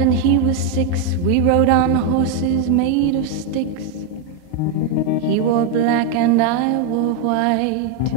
and he was 6. We rode on horses made of sticks. He wore black and I wore white.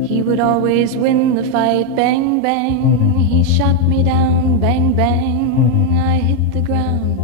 He would always win the fight. Bang, bang, he shot me down. Bang, bang, I hit the ground.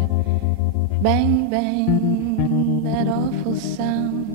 Bang, bang, that awful sound.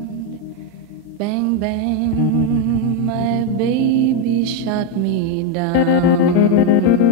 Bang, bang, my baby shot me down.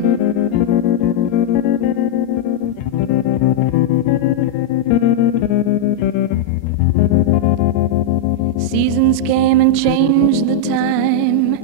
Seasons came and changed the time.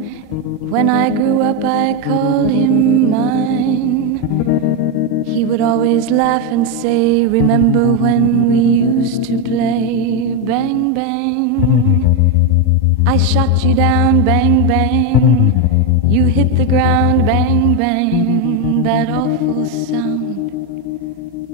When I grew up I called him mine. He would always laugh and say, remember when we used to play? Bang, bang, I shot you down. Bang, bang, you hit the ground. Bang, bang, that awful sound.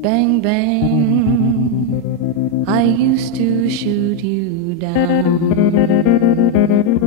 Bang, bang, I used to shoot you down.